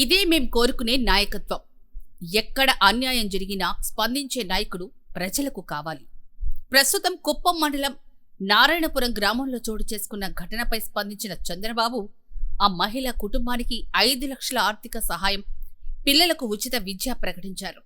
ఇదే మేం కోరుకునే నాయకత్వం. ఎక్కడ అన్యాయం జరిగినా స్పందించే నాయకుడు ప్రజలకు కావాలి. ప్రస్తుతం కుప్పం మండలం నారాయణపురం గ్రామంలో చోటు చేసుకున్న ఘటనపై స్పందించిన చంద్రబాబు ఆ మహిళ కుటుంబానికి 5 లక్షల ఆర్థిక సహాయం, పిల్లలకు ఉచిత విద్య ప్రకటించారు.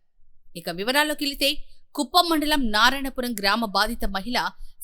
ఇక వివరాల్లోకెళితే కుప్పం మండలం నారాయణపురం గ్రామ బాధిత మహిళ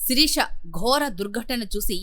శిరీష ఘోర దుర్ఘటన చూసి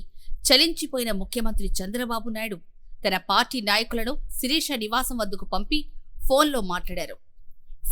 చలించిపోయిన ముఖ్యమంత్రి చంద్రబాబు నాయుడు తన పార్టీ నాయకులను శిరీష నివాసం వద్దకు పంపి ఫోన్లో మాట్లాడారు.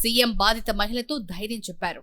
సీఎం బాధిత మహిళతో ధైర్యం చెప్పారు.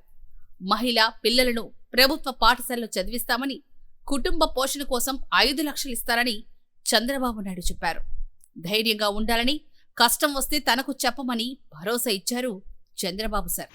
మహిళ, పిల్లలను ప్రభుత్వ పాఠశాలలో చదివిస్తామని, కుటుంబ పోషణ కోసం 5 లక్షలు ఇస్తారని చంద్రబాబు నాయుడు చెప్పారు. ధైర్యంగా ఉండాలని, కష్టం వస్తే తనకు చెప్పమని భరోసా ఇచ్చారు చంద్రబాబు సార్.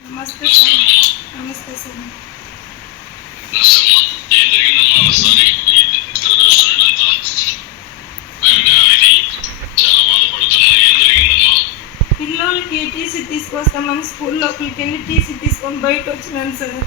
పిల్లలకి టీసీ తీసుకొస్తామని స్కూల్ లోపలికి వెళ్ళి టీసీ తీసుకొని బయట వచ్చినాను సార్.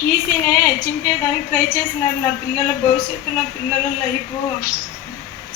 టీసీనే చింపేదానికి ట్రై చేసినారు. నా పిల్లల భవిష్యత్తు, నా పిల్లల లైఫ్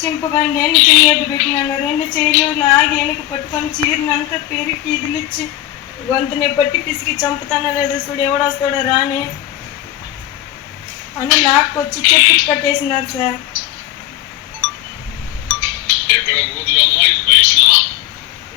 చింపగా నేను చెయ్యడ్డు పెట్టినాను. 2 చెయ్యలు లాగి వెనక పట్టుకొని చీరనంతా పెరిగి ఇదిలిచ్చి గొంతుని పట్టి పిసికి చంపుతానో లేదో చూడు, ఎవడొస్తాడో రాని అని లాక్కొచ్చి చెట్టుకు కట్టేసినారు సార్.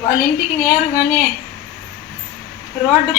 వాళ్ళ ఇంటికి నేరుగానే రోడ్డు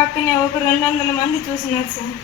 పక్కనే ఒక 200 మంది చూసినారు సార్.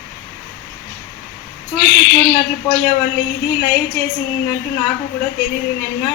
చూసి చూడనట్లు పోయేవాళ్ళు. ఇది లైవ్ చేసినట్టు నాకు కూడా తెలియదు. నిన్న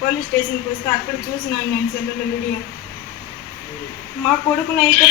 పోలీస్ స్టేషన్కి వస్తే అక్కడ చూసినాను నేను సెల్లులో వీడియో. మా కొడుకునైతే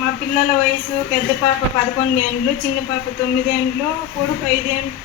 మా పిల్లల వయసు పెద్ద పాప 11 ఏండ్లు, చిన్న పాప 9 ఏండ్లు, కొడుకు 5 ఏండ్లు.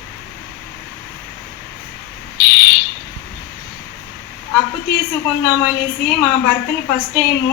అప్పు తీసుకున్నామనేసి మా భర్తని ఫస్ట్ టైము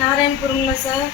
నారాయణపురంలో సార్.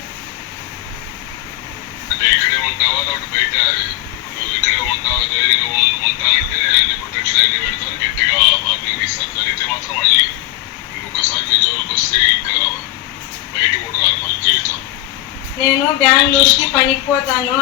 నేను బెంగళూరుకి పనికి పోతాను,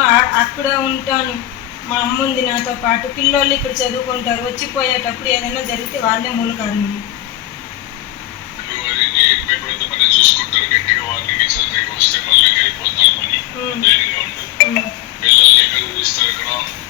అక్కడ ఉంటాను. మా అమ్మ ఉంది నాతో పాటు. పిల్లోళ్ళు ఇక్కడ చదువుకుంటారు. వచ్చిపోయేటప్పుడు ఏదైనా జరిగితే వాళ్ళే మూల కారణం.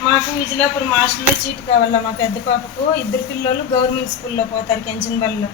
మాకు విజయలాపురం హాస్టల్లో సీట్ కావాలా. మా పెద్ద పాపకు 2 పిల్లలు గవర్నమెంట్ స్కూల్లో పోతారు, కెంచన్బల్లో.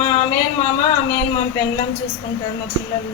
మా మేనమామ పెండ్లం చూసుకుంటారు. మా పిల్లలు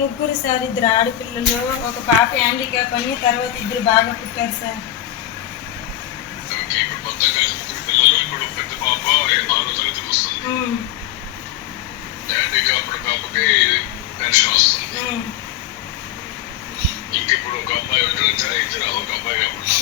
ముగ్గురు సార్. 2 ఆడపిల్లలు, ఒక పాప హ్యాండిక్యాప్ అని, తర్వాత 2 బాగా పుట్టారు సార్.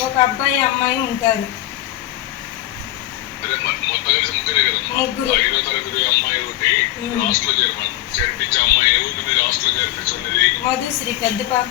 ఒక అబ్బాయి అమ్మాయి ఉంటారు. ముగ్గురు. మధుశ్రీ పెద్ద పాప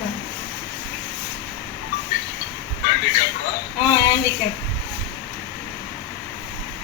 హ్యాండిక్యాప్.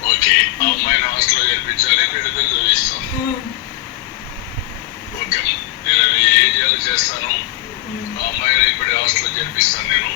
ఓకే, ఆ అమ్మాయిని హాస్టల్లో చేర్పించాలి, వీళ్ళిద్దరు చదివిస్తాను. ఓకే, నేను అది ఏం చేయాలో చేస్తాను. ఆ అమ్మాయిని ఇప్పుడు హాస్టల్లో చేర్పిస్తాను. నేను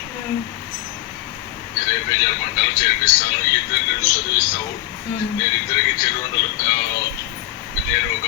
రేపే జరపంటాను, చేర్పిస్తాను. 2 చదివిస్తావు. నేను 2కి చెరువుండలు నేను ఒక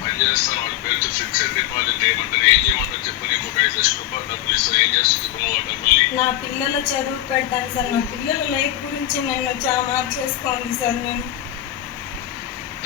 పని చేస్తాను. వాళ్ళ పేరుతో ఫిక్స్డ్ డిపాజిట్ చేయమంటాను. ఏం చేయమంటారు చెప్పు. నీకు ఒక 5 లక్షల రూపాయలు డబ్బులు ఇస్తాను. ఏం చేస్తుంది ఆ డబ్బుల్ని? నా పిల్లల చదువు పెడతాను సార్. నా పిల్లల లైఫ్ గురించి నన్ను చాలా మార్చేసుకోండి సార్. నేను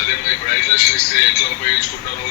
అదే ఇప్పుడు 5 లక్షలు ఇస్తే ఎట్లా ఉపయోగించుకుంటాను?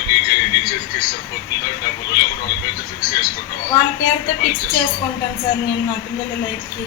నీ చేతికి సరిపోతుందా డబ్బులు, లేకపోతే వాళ్ళ పేరుతో ఫిక్స్ చేసుకుంటావా? వాళ్ళ పేరుతో ఫిక్స్ చేసుకుంటాను సార్ నేను నా పిల్లల లైఫ్కి.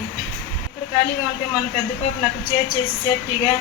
ఇక్కడ ఖాళీగా ఉంటే మన పెద్ద పాపను అక్కడ చేర్చేసి సేఫ్టీగా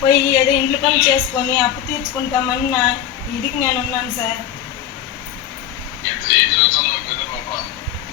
పోయి ఏదో ఇంట్లో పని చేసుకొని అప్పు తీర్చుకుంటామని నా ఇదికి నేను ఉన్నాను సార్.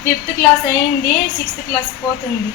5th క్లాస్ అయింది, 6th క్లాస్ పోతుంది.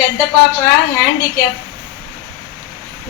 పెద్ద పాప హ్యాండిక్యాప్.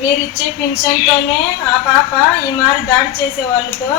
మీరు ఇచ్చే పెన్షన్తోనే ఆ పాప ఈ మారి దాడి చేసే వాళ్ళతో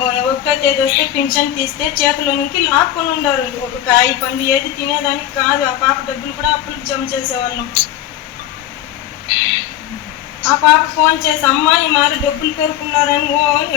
ఒకటో తేదీ వస్తే పింఛన్ తీస్తే చేతిలో నుంచి లాక్కొని ఉండారు. ఒక కాయ పండు ఏది తినేదానికి కాదు. ఆ పాప డబ్బులు కూడా అప్పులకు జమ చేసేవాళ్ళం. ఆ పాప ఫోన్ చేసి అమ్మ ఈ మారి డబ్బులు పెరుకున్నారని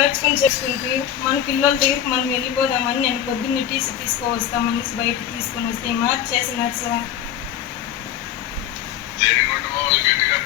ఏడ్చుకొని చేసుకుంటూ మన పిల్లల దగ్గరికి మనం వెళ్ళిపోదామని నేను పొద్దున్నే టీసీ తీసుకువస్తామని బయటకు తీసుకొని వస్తే ఈ మారి చేసినారు సార్. వాళ్ళకి గట్టిగా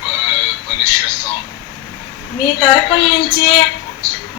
పనిష్ చేస్తాం మీ తరపున నుంచి